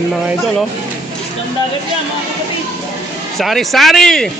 Ayan mga idol, oh. Sari-sari.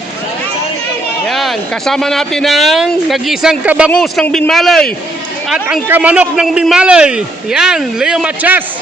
Yan, kasama natin ang nag-isang kabangus ng Binmalay at ang kamanok ng Binmalay. Yan, Leo Matias.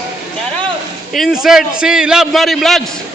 Insert si Love Mary Vlogs.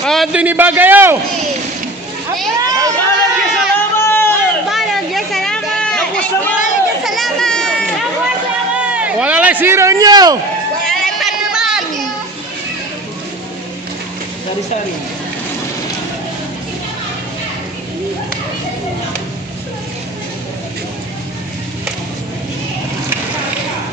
Anthony Bagayo. Wala lang zero nyo. Wala lang patuman. Sari-sari.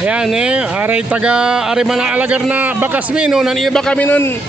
Ayan aray taga aray mana alagar na bakas mi no, nan iba kami nun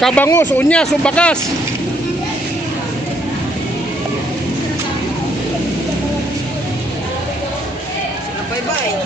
kabangus, unya, so bakas. Bye-bye.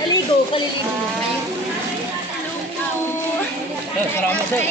Kaligo, kaliligo. Salamat sir.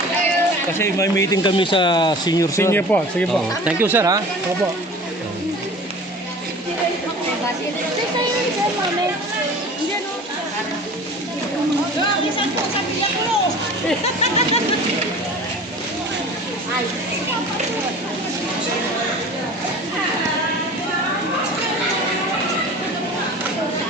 Kasi may meeting kami sa senior sir. Senior po, sige po. Thank you sir ha. Opo.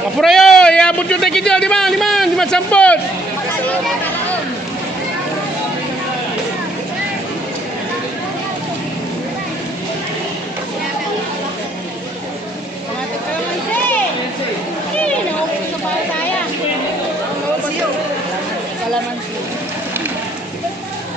Apurayo, iabot yung teki dyan, lima, sampot.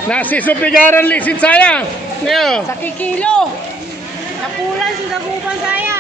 Nasi supigaran lisin saya. Ngayon. Sa kikilo. Napulan sa dagupan saya.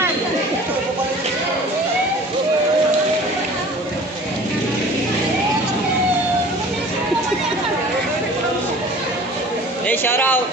Hey, shout out.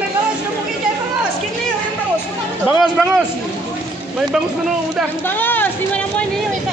May bangus na mungkin dyan, bangus. Kinliyo yung bangus. Bangus. May bangus na no, udah. Ang bangos. Di mo na mo, hindi yung iba.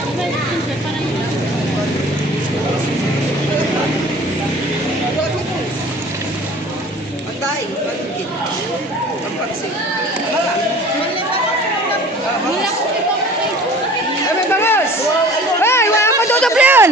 Antay, pagkikit. Pagpagsin. Ay, may bangus. Hey, wala pa dodoble yan.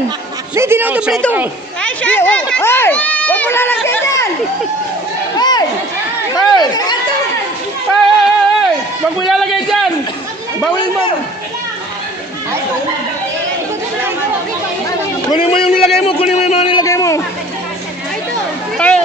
Hindi, dinodoble ito. Ay, Hey, huwag mo lalagyan yan. Hey! Hey! Hey! Wag mo ilalagay dyan! Bawin mo! Kunin mo yung nilagay mo! Kunin mo yung mga nilagay mo! Ay!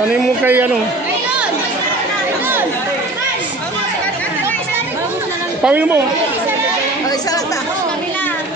Tanim mo kay ano? Pawin mo! Ay, salat na.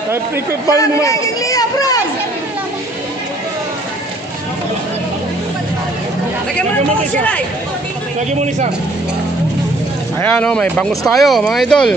Kahit ikot pawin mo! Kinliyo, bro. Lagyan mo ng bangus yan, ay. Lagi mo Lisa. Ayan may bangus tayo mga idol.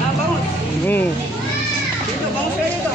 Bangus. Dito, bangus kayo dito.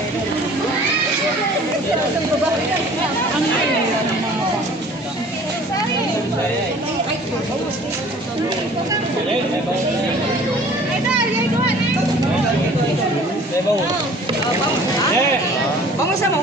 Bangus mo?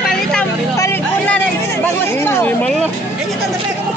Palit ko na rin. Bangus mo. Limal na. Yan yung tatabi ko mo.